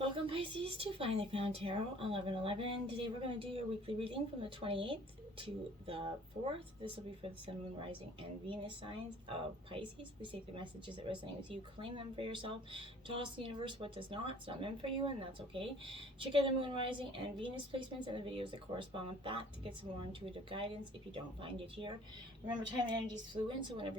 Welcome Pisces to Finally Found Tarot 1111. Today we're going to do your weekly reading from the 28th to the 4th. This will be for the Sun, Moon, Rising, and Venus signs of Pisces. Please take the messages that resonate with you, claim them for yourself, toss the universe what does not. It's not meant for you, and that's okay. Check out the Moon, Rising, and Venus placements and the videos that correspond with that to get some more intuitive guidance if you don't find it here. Remember, time and energy is fluid, so whenever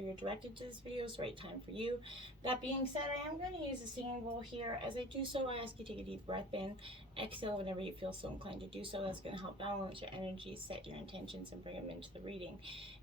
you're directed to this video, it's the right time for you. That being said, I am going to use a singing bowl here. As I do so, I ask you to take a deep breath in, exhale whenever you feel so inclined to do so. That's going to help balance your energy, set your intentions, and bring them into the reading.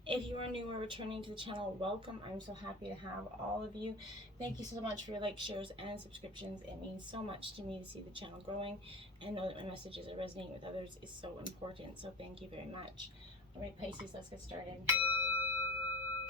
If you are new or returning to the channel, welcome. I'm so happy to have all of you. Thank you so much for your likes, shares, and subscriptions. It means so much to me to see the channel growing and know that my messages are resonating with others is so important. So thank you very much. All right, Pisces, let's get started.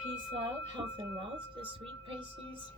Peace, love, health, and wealth this week, Pisces.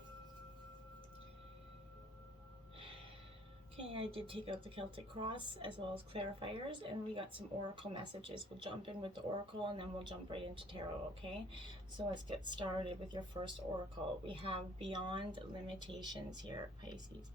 Okay, I did take out the Celtic Cross as well as clarifiers, and we got some oracle messages. We'll jump in with the oracle and then we'll jump right into tarot, okay? So let's get started with your first oracle. We have Beyond Limitations here, Pisces.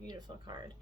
Beautiful card.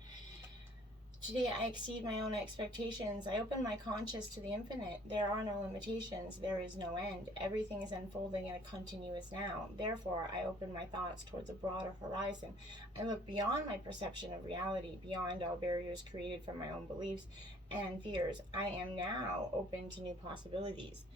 Today I exceed my own expectations. I open my conscious to the infinite. There are no limitations. There is no end. Everything is unfolding in a continuous now. Therefore, I open my thoughts towards a broader horizon. I look beyond my perception of reality, beyond all barriers created from my own beliefs and fears. I am now open to new possibilities.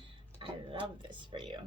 I love this for you.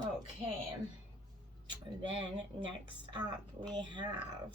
Okay. Then next up we have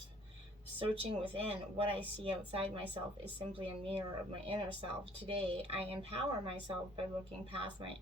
Searching Within. What I see outside myself is simply a mirror of my inner self. Today, I empower myself by looking past my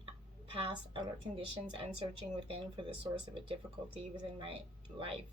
past outer conditions and searching within for the source of a difficulty within my life.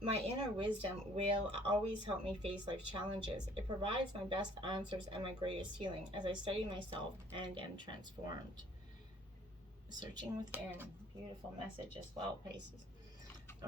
My inner wisdom will always help me face life challenges. It provides my best answers and my greatest healing as I study myself and am transformed. Searching Within. Beautiful message as well, Pisces.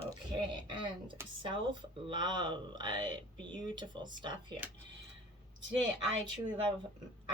Okay, and self-love. Beautiful stuff here. Today, I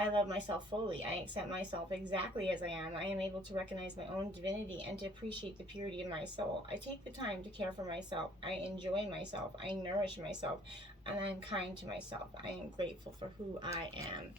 love myself fully. I accept myself exactly as I am. I am able to recognize my own divinity and to appreciate the purity in my soul. I take the time to care for myself. I enjoy myself. I nourish myself. And I am kind to myself. I am grateful for who I am.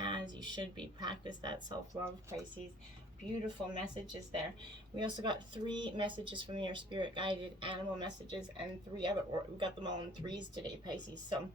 As you should be. Practice that self-love, Pisces. Beautiful messages there. We also got 3 messages from your spirit guided animal messages and 3 other, or we got them all in 3s today, Pisces. So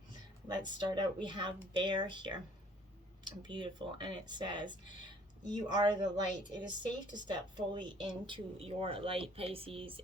let's start out. We have Bear here. Beautiful. And it says, you are the light. It is safe to step fully into your light, Pisces.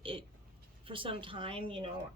For some time, you know,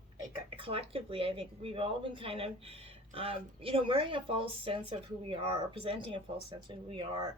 collectively, I think we've all been kind of wearing a false sense of who we are, or presenting a false sense of who we are,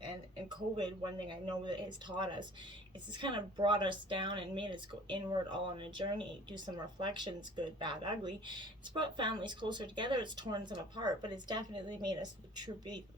and COVID, one thing I know that it has taught us, it's just kind of brought us down and made us go inward all on a journey, do some reflections, good, bad, ugly. It's brought families closer together, it's torn them apart, but it's definitely made us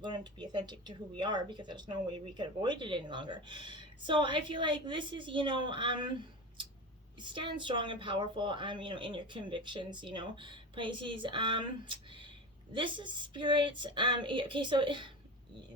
learn to be authentic to who we are, because there's no way we could avoid it any longer. So I feel like this is, stand strong and powerful, in your convictions, Pisces. This is spirits. Okay, so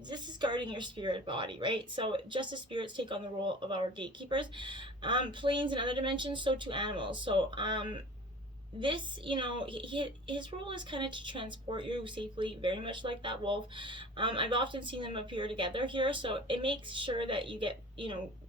this is guarding your spirit body, right? So just as spirits take on the role of our gatekeepers, planes and other dimensions, so too animals. So this, his role is kind of to transport you safely, very much like that wolf. I've often seen them appear together here, so it makes sure that you get,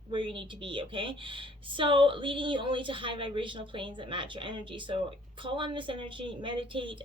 where you need to be, okay? So leading you only to high vibrational planes that match your energy. So call on this energy, meditate.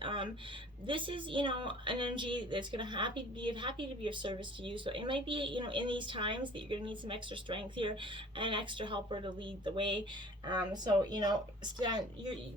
This is, an energy that's going to happy to be of service to you. So it might be, in these times that you're going to need some extra strength here, and an extra helper to lead the way.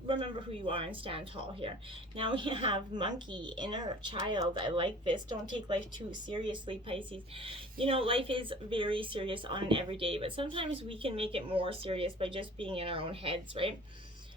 Remember who you are and stand tall here. Now we have Monkey, Inner Child. I like this. Don't take life too seriously, Pisces. Life is very serious on an everyday, but sometimes we can make it more serious by just being in our own heads, right?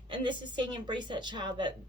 And this is saying embrace that child, that,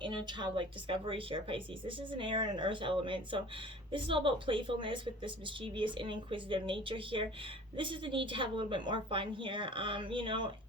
inner childlike discovery here, Pisces. This is an air and an earth element. So this is all about playfulness with this mischievous and inquisitive nature here. This is the need to have a little bit more fun here.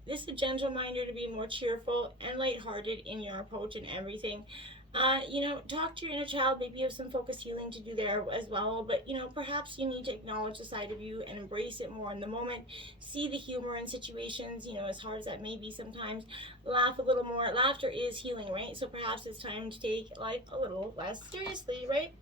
This is a gentle reminder to be more cheerful and lighthearted in your approach and everything. Talk to your inner child. Maybe you have some focused healing to do there as well. But, perhaps you need to acknowledge the side of you and embrace it more in the moment. See the humor in situations, as hard as that may be sometimes. Laugh a little more. Laughter is healing, right? So perhaps it's time to take life a little less seriously, right?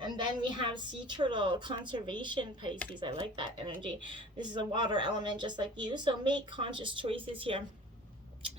And then we have sea turtle, conservation, Pisces. I like that energy. This is a water element just like you. So make conscious choices here.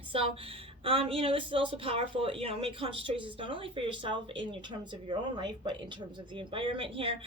So, this is also powerful. Make conscious choices not only for yourself in your terms of your own life, but in terms of the environment here.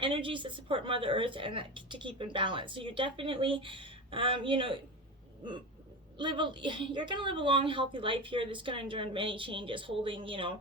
Energies that support Mother Earth and that to keep in balance. So you're definitely, you're going to live a long, healthy life here that's going to endure many changes, holding, you're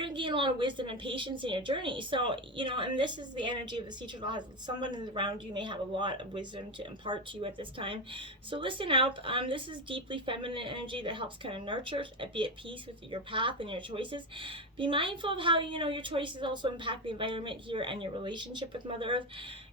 going to gain a lot of wisdom and patience in your journey. So, and this is the energy of the sea turtle. Has someone around you may have a lot of wisdom to impart to you at this time. So listen out. This is deeply feminine energy that helps kind of nurture, be at peace with your path and your choices. Be mindful of how, your choices also impact the environment here and your relationship with Mother Earth.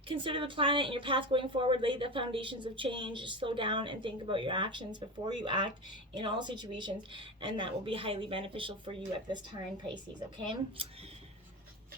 Consider the planet and your path going forward. Lay the foundations of change. Slow down and think about your actions before you act in all situations. And that will be highly beneficial for you at this time, Pisces, okay?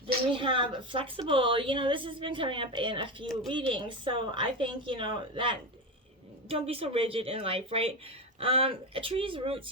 Then we have flexible. This has been coming up in a few readings. So I think, that don't be so rigid in life, right? A tree's roots,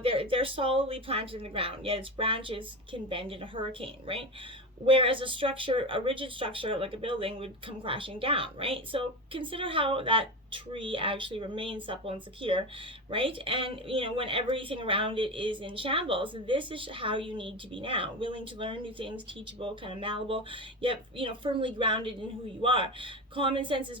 they're solidly planted in the ground, yet its branches can bend in a hurricane, right? Whereas a rigid structure like a building would come crashing down, right? So consider how that tree actually remains supple and secure, right? And, when everything around it is in shambles, this is how you need to be now. Willing to learn new things, teachable, kind of malleable, yet, firmly grounded in who you are. Common sense is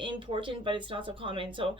important, but it's not so common. So,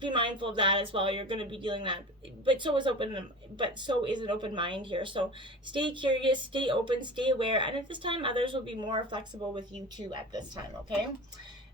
be mindful of that as well. You're going to be dealing that, but so is an open mind here. So stay curious, stay open, stay aware, and at this time others will be more flexible with you too at this time, okay?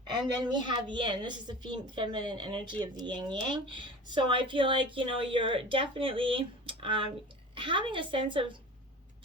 And then we have yin. This is the feminine energy of the yin yang. So I feel like, you're definitely having a sense of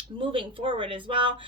moving forward as well.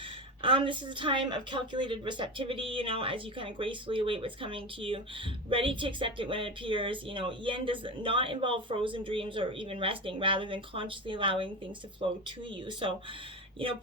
This is a time of calculated receptivity, as you kind of gracefully await what's coming to you, ready to accept it when it appears. Yin does not involve frozen dreams or even resting, rather than consciously allowing things to flow to you. So,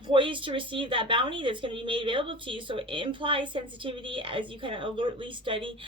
poised to receive that bounty that's going to be made available to you. So it implies sensitivity as you kind of alertly study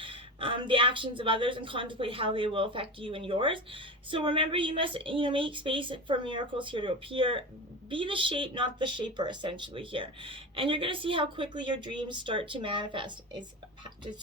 the actions of others and contemplate how they will affect you and yours. So remember, you must, make space for miracles here to appear. Be the shape, not the shaper, essentially here. And you're going to see how quickly your dreams start to manifest. It's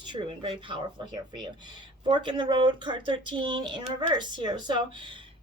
true and very powerful here for you. Fork in the road, card 13 in reverse here. So,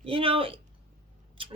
we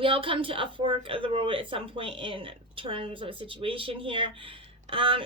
all come to a fork of the road at some point in terms of a situation here.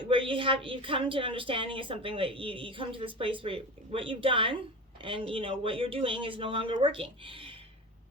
Where you come to an understanding of something, that you come to this place where what you've done and what you're doing is no longer working.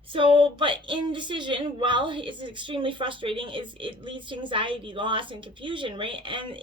So, but indecision, while it's extremely frustrating, it leads to anxiety, loss, and confusion, right? And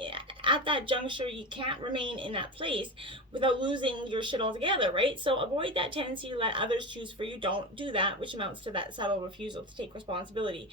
at that juncture, you can't remain in that place without losing your shit altogether, right? So avoid that tendency to let others choose for you. Don't do that, which amounts to that subtle refusal to take responsibility.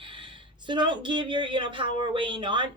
So don't give your power away, not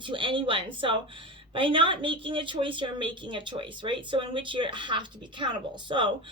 to anyone. So by not making a choice, you're making a choice, right? So in which you have to be accountable. So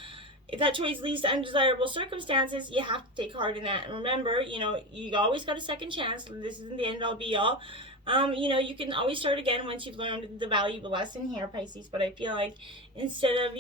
if that choice leads to undesirable circumstances, you have to take heart in that. And remember, you always got a second chance. This isn't the end all be all. You can always start again once you've learned the valuable lesson here, Pisces. But I feel like instead of,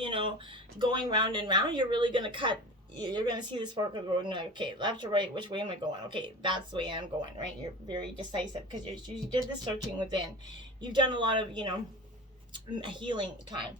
going round and round, you're really going to you're going to see this fork of the road and okay, left or right, which way am I going? Okay, that's the way I'm going, right? You're very decisive because you did the searching within. You've done a lot of, healing time.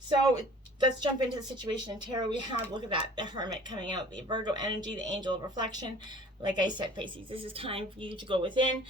So let's jump into the situation in tarot. We have, look at that, the Hermit coming out, the Virgo energy, the Angel of Reflection. Like I said, Pisces, this is time for you to go within.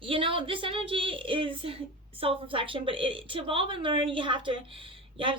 This energy is self-reflection, but to evolve and learn, you have to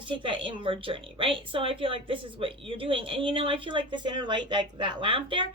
take that inward journey, right? So I feel like this is what you're doing. And, I feel like this inner light, like that lamp there,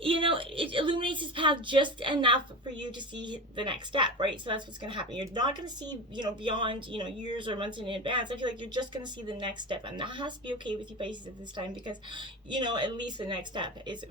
it illuminates his path just enough for you to see the next step, right? So that's what's going to happen. You're not going to see, beyond, years or months in advance. I feel like you're just going to see the next step. And that has to be okay with you, Pisces, at this time, because, at least the next step is,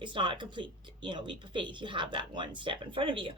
it's not a complete, leap of faith. You have that one step in front of you.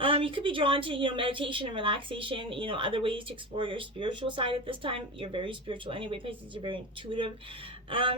You could be drawn to, meditation and relaxation, other ways to explore your spiritual side at this time. You're very spiritual anyway, Pisces. You're very intuitive.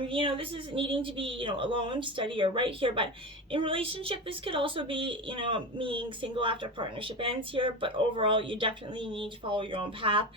This is needing to be, alone, study or write here. But in relationship, this could also be, being single after partnership ends here. But overall, you definitely need to follow your own path.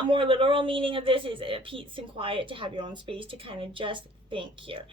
A more literal meaning of this is peace and quiet, to have your own space to kind of just think here.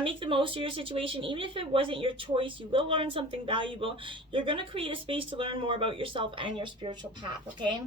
Make the most of your situation. Even if it wasn't your choice, you will learn something valuable. You're going to create a space to learn more about yourself and your spiritual path, okay?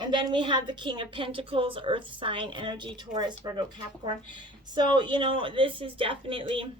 And then we have the King of Pentacles, Earth sign energy, Taurus, Virgo, Capricorn. So, this is definitely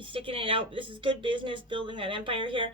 sticking it out. This is good business, building that empire here.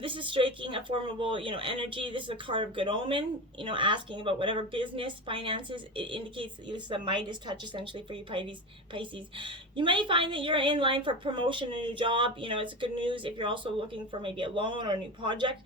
This is striking a formidable, energy. This is a card of good omen, asking about whatever business, finances. It indicates that this is a Midas touch, essentially, for you Pisces. You may find that you're in line for promotion, a new job. It's good news if you're also looking for maybe a loan or a new project,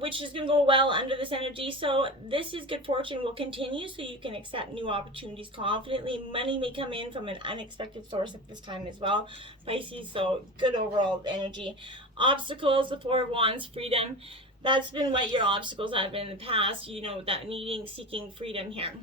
which is going to go well under this energy. So this is good fortune will continue, so you can accept new opportunities confidently. Money may come in from an unexpected source at this time as well, Pisces. So good overall energy. Obstacles, the Four of Wands, freedom. That's been what your obstacles have been in the past, that seeking freedom here.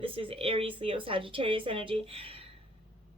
This is Aries, Leo, Sagittarius energy.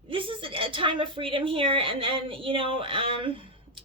This is a time of freedom here, and then,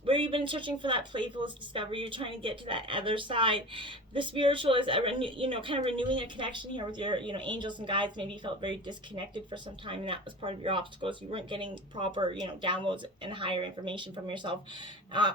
where you've been searching for that playful discovery, you're trying to get to that other side. The spiritual is kind of renewing a connection here with your, angels and guides. Maybe you felt very disconnected for some time, and that was part of your obstacles. You weren't getting proper, downloads and higher information from yourself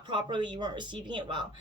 properly. You weren't receiving it well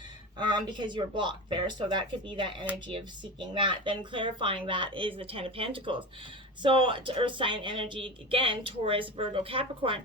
because you were blocked there. So that could be that energy of seeking that. Then clarifying that is the Ten of Pentacles. So Earth sign energy, again, Taurus, Virgo, Capricorn.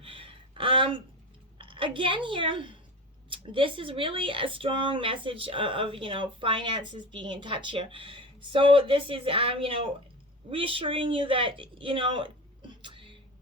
Again here, this is really a strong message of finances being in touch here. So this is reassuring you that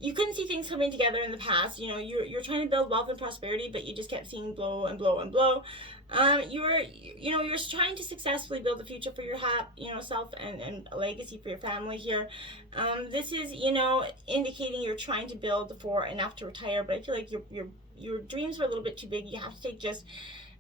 you couldn't see things coming together in the past. You're trying to build wealth and prosperity, but you just kept seeing blow and blow and blow. You're trying to successfully build a future for your self and a legacy for your family here. This is indicating you're trying to build for enough to retire, but I feel like your dreams are a little bit too big. You have to take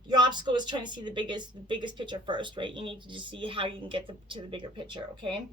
your obstacle is trying to see the biggest picture first, right? You need to just see how you can get to the bigger picture, okay?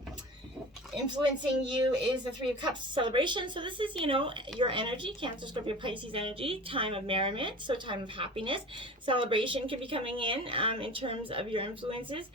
Influencing you is the Three of Cups celebration. So this is, your energy, Cancer, Scorpio, Pisces energy, time of merriment, so time of happiness. Celebration could be coming in terms of your influences.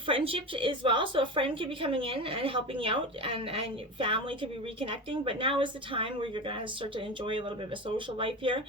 Friendships as well, so a friend could be coming in and helping you out, and family could be reconnecting, but now is the time where you're going to start to enjoy a little bit of a social life here.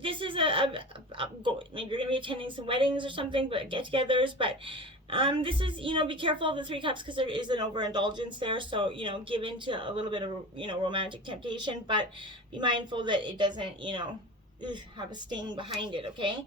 This is maybe you're going to be attending some weddings or something, but get-togethers, but this is, be careful of the Three Cups because there is an overindulgence there, so, give in to a little bit of, romantic temptation, but be mindful that it doesn't, have a sting behind it, okay?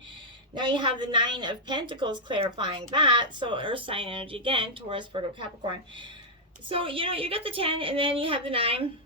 Now you have the Nine of Pentacles clarifying that. So Earth sign energy again, Taurus, Virgo, Capricorn. So, you got the 10 and then you have the 9.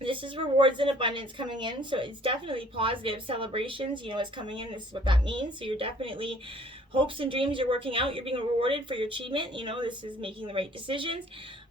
This is rewards and abundance coming in. So it's definitely positive. Celebrations, is coming in. This is what that means. So you're definitely hopes and dreams you're working out. You're being rewarded for your achievement. This is making the right decisions.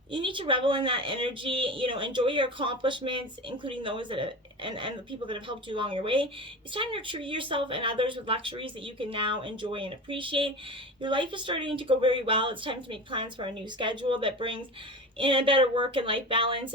You need to revel in that energy, enjoy your accomplishments, including those that and the people that have helped you along your way. It's time to treat yourself and others with luxuries that you can now enjoy and appreciate. Your life is starting to go very well. It's time to make plans for a new schedule that brings in a better work and life balance.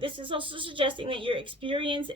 This is also suggesting that your experiences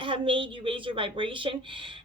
have made you raise your vibration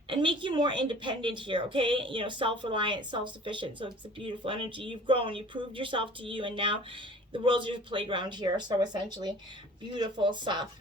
and make you more independent here, okay? Self-reliant, self-sufficient. So it's a beautiful energy. You've grown, you proved yourself to you, and now the world's your playground here. So essentially, beautiful stuff.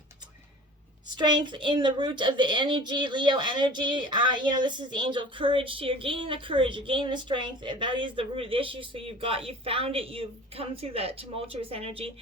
Strength in the root of the energy, Leo energy. This is the angel of courage. So you're gaining the courage, you're gaining the strength. That is the root of the issue. So you found it, you've come through that tumultuous energy.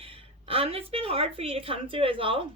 It's been hard for you to come through as well.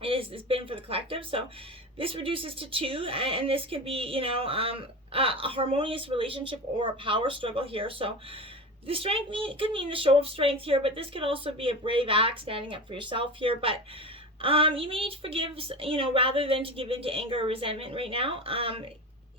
It's been for the collective. So this reduces to 2, and this could be, a harmonious relationship or a power struggle here. So the strength could mean the show of strength here, but this could also be a brave act, standing up for yourself here. But you may need to forgive, rather than to give in to anger or resentment right now,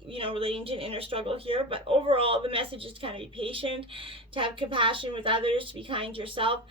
relating to an inner struggle here. But overall, the message is to kind of be patient, to have compassion with others, to be kind to yourself.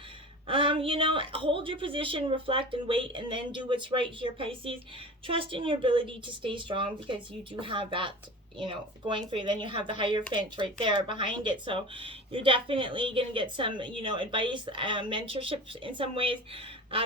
You know, hold your position, reflect and wait, and then do what's right here, Pisces. Trust in your ability to stay strong, because you do have that, you know, going for you. Then you have the Hierophant right there behind it. So you're definitely going to get some, you know, advice, mentorship in some ways.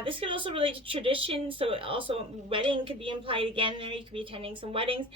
This could also relate to tradition. So also wedding could be implied again there. You could be attending some weddings.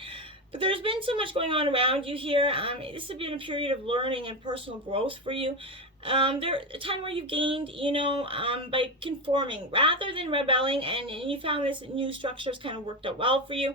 But there's been so much going on around you here. This has been a period of learning and personal growth for you. There's a time where you've gained, you know, by conforming rather than rebelling, and you found this new structure has kind of worked out well for you.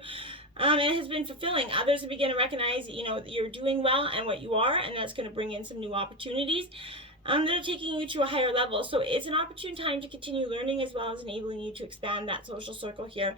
And it has been fulfilling. Others have begun to recognize, you know, that you're doing well and what you are, and that's going to bring in some new opportunities that are taking you to a higher level. So it's an opportune time to continue learning, as well as enabling you to expand that social circle here.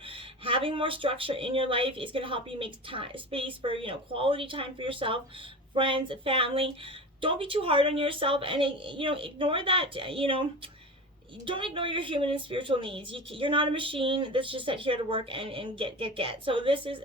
Having more structure in your life is going to help you make space for, you know, quality time for yourself, friends, family. Don't be too hard on yourself, and, you know, ignore that, you know, don't ignore your human and spiritual needs. You're not a machine that's just set here to work and get. So this is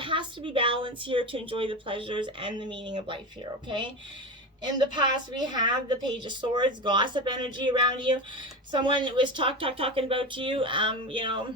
has to be balanced here to enjoy the pleasures and the meaning of life here, okay? In the past, we have the Page of Swords, gossip energy around you. Someone was talking about you, you know,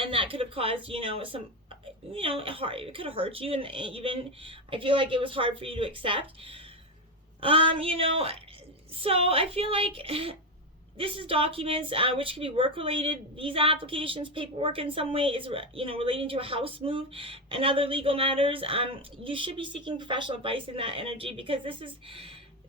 and that could have caused, you know, some, you know, it could have hurt you, and even I feel like it was hard for you to accept. You know, so I feel like this is documents, which could be work-related, visa applications, paperwork in some way is, you know, relating to a house move and other legal matters. You should be seeking professional advice in that energy, because this is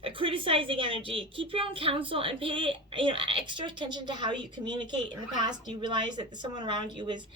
a criticizing energy. Keep your own counsel and pay, you know, extra attention to how you communicate. In the past, you realize that someone around you is,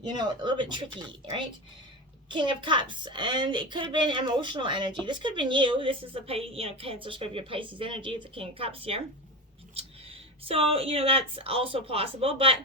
you know, a little bit tricky, right? King of Cups, and it could have been emotional energy. This could have been you. This is the, you know, Cancer, Scorpio, Pisces energy. It's the King of Cups here. So, you know, that's also possible, but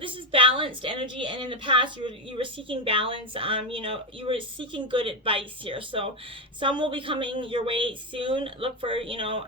this is balanced energy, and in the past you were seeking balance. You know, you were seeking good advice here. So some will be coming your way soon. Look for, you know,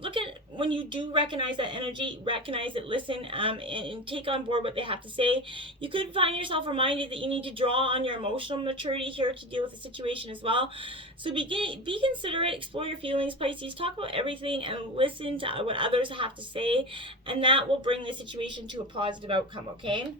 look at when you do recognize that energy, recognize it, listen, and take on board what they have to say. You could find yourself reminded that you need to draw on your emotional maturity here to deal with the situation as well. So be considerate, explore your feelings, Pisces. Talk about everything and listen to what others have to say, and that will bring the situation to a positive outcome, okay?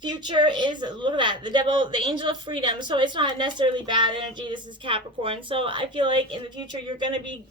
Future is, look at that, the Devil, the Angel of Freedom. So it's not necessarily bad energy. This is Capricorn. So I feel like in the future you're going to be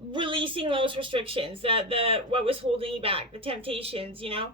releasing those restrictions, the what was holding you back, the temptations, you know,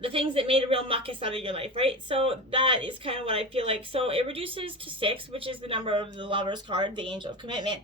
the things that made a real muckus out of your life, right? So that is kind of what I feel like. So it reduces to 6, which is the number of the Lover's card, the Angel of Commitment.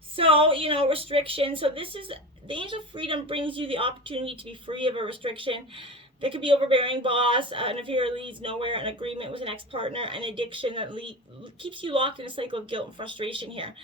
So, you know, restriction. So this is, the Angel of Freedom brings you the opportunity to be free of a restriction. There could be overbearing boss, an affair leads nowhere, an agreement with an ex-partner, an addiction that keeps you locked in a cycle of guilt and frustration here.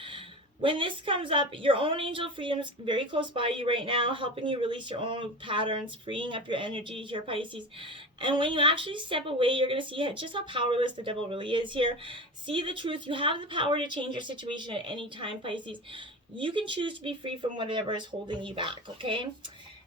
When this comes up, your own Angel of Freedom is very close by you right now, helping you release your own patterns, freeing up your energy here, Pisces. And when you actually step away, you're going to see just how powerless the Devil really is here. See the truth. You have the power to change your situation at any time, Pisces. You can choose to be free from whatever is holding you back, okay?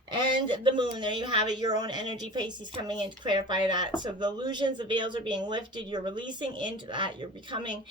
And the Moon, there you have it, your own energy, Pisces, coming in to clarify that. So the illusions, the veils are being lifted. You're releasing into that. You're becoming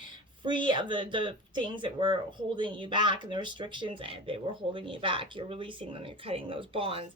free of the things that were holding you back and the restrictions that were holding you back. You're releasing them. You're cutting those bonds.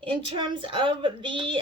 In terms of the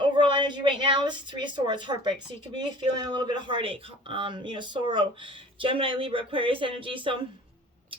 overall energy right now, this is 3 of Swords, heartbreak. So you could be feeling a little bit of heartache, you know, sorrow. Gemini, Libra, Aquarius energy. So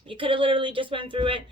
you could have literally just went through it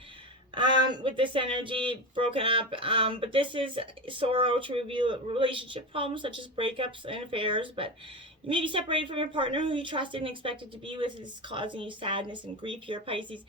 with this energy, broken up. But this is sorrow to reveal relationship problems such as breakups and affairs. But you may be separated from your partner who you trusted and expected to be with. Is causing you sadness and grief here, Pisces.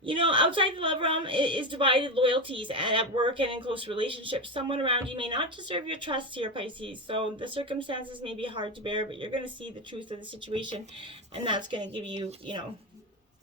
You know, outside the love realm is divided loyalties, and at work and in close relationships. Someone around you may not deserve your trust here, Pisces. So the circumstances may be hard to bear, but you're going to see the truth of the situation, and that's going to give you, you know,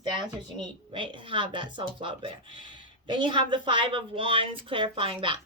the answers you need, right? Have that self-love there. Then you have the 5 of Wands, clarifying that.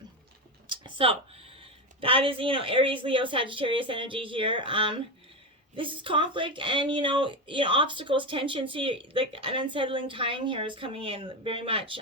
So that is, you know, Aries, Leo, Sagittarius energy here. This is conflict and, you know, obstacles, tension. So like an unsettling time here is coming in very much.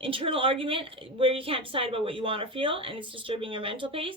Internal argument where you can't decide about what you want or feel, and it's disturbing your mental pace.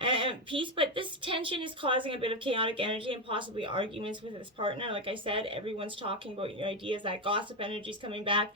and peace, but this tension is causing a bit of chaotic energy and possibly arguments with this partner. Like I said, everyone's talking about your ideas. That gossip energy is coming back.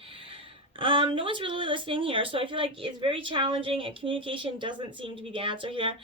No one's really listening here, so I feel like it's very challenging, and communication doesn't seem to be the answer here.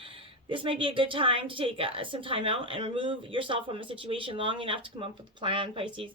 This might be a good time to take some time out and remove yourself from a situation long enough to come up with a plan, Pisces.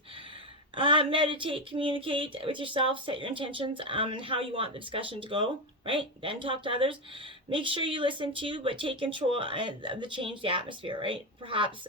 Meditate, communicate with yourself, set your intentions and how you want the discussion to go, right? Then talk to others. Make sure you listen to, but take control of the change, the atmosphere, right? Perhaps,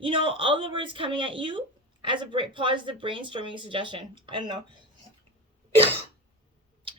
you know, all the words coming at you as a positive brainstorming suggestion. I don't know.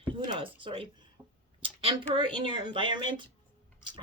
Who knows? Sorry. Emperor in your environment.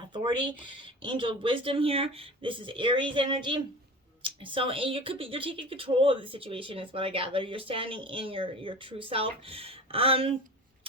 Authority. Angel of wisdom here. This is Aries energy. So you're taking control of the situation is what I gather. You're standing in your true self.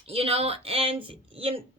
You know, and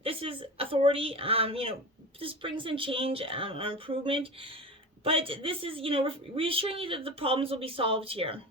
this is authority. You know, this brings in change or improvement. But this is, you know, reassuring you that the problems will be solved here.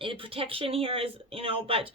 And protection here is, you know, but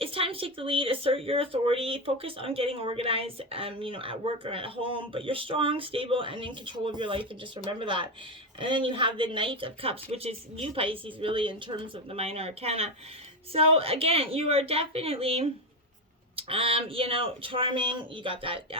it's time to take the lead, assert your authority, focus on getting organized, you know, at work or at home, but you're strong, stable, and in control of your life, and just remember that. And then you have the Knight of Cups, which is you, Pisces, really, in terms of the minor arcana. So, again, you are definitely, you know, charming. You got that,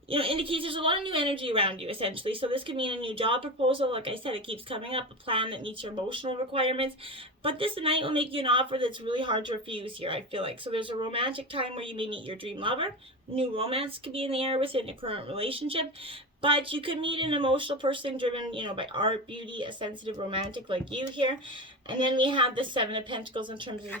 you know, indicates there's a lot of new energy around you, essentially. So this could mean a new job proposal. Like I said, it keeps coming up, a plan that meets your emotional requirements. But this night will make you an offer that's really hard to refuse here, I feel like. So there's a romantic time where you may meet your dream lover. New romance could be in the air within a current relationship. But you could meet an emotional person driven, you know, by art, beauty, a sensitive romantic like you here. And then we have the Seven of Pentacles in terms of your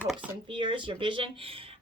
hopes and fears, your vision.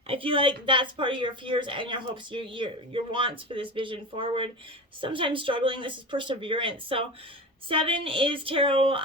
I feel like that's part of your fears and your hopes, your wants for this vision forward. Sometimes struggling, this is perseverance. So 7 is tarot.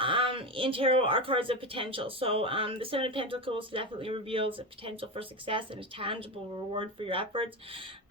In tarot are cards of potential. So the 7 of Pentacles definitely reveals a potential for success and a tangible reward for your efforts.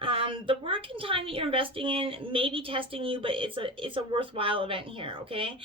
The work and time that you're investing in may be testing you, but it's a worthwhile event here, okay?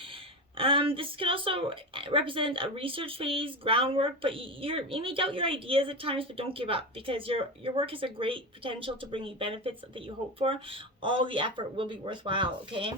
This could also represent a research phase, groundwork, but you may doubt your ideas at times, but don't give up, because your work has a great potential to bring you benefits that you hope for. All the effort will be worthwhile, okay?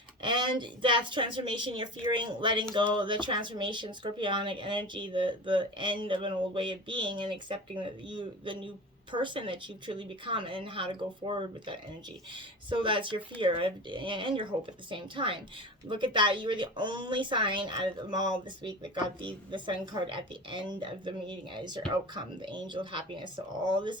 And death, transformation, you're fearing letting go, the transformation, scorpionic energy, the end of an old way of being, and accepting that the new person that you've truly become, and how to go forward with that energy. So that's your fear and your hope at the same time. Look at that. You were the only sign out of them all this week that got the Sun card at the end of the meeting as your outcome, the angel of happiness. So all this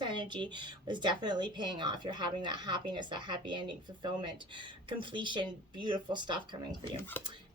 energy was definitely paying off. You're having that happiness, that happy ending, fulfillment, completion, beautiful stuff coming for you.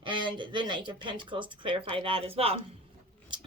And the Knight of Pentacles to clarify that as well.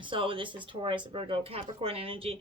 So this is Taurus, Virgo, Capricorn energy.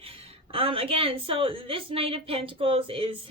Again, so this Knight of Pentacles is,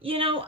you know,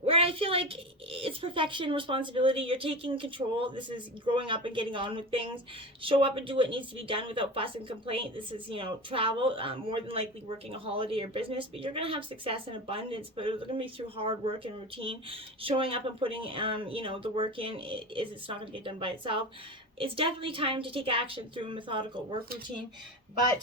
where I feel like it's perfection, responsibility. You're taking control. This is growing up and getting on with things. Show up and do what needs to be done without fuss and complaint. This is, you know, travel, more than likely working a holiday or business, but you're going to have success and abundance, but it's going to be through hard work and routine. Showing up and putting, you know, the work in, it's not going to get done by itself. It's definitely time to take action through a methodical work routine, but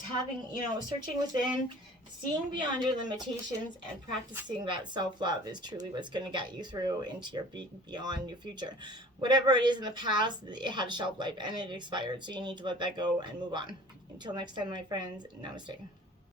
having, you know, searching within, seeing beyond your limitations, and practicing that self-love is truly what's going to get you through into your beyond your future. Whatever it is in the past, it had a shelf life and it expired, so you need to let that go and move on. Until next time, my friends, namaste.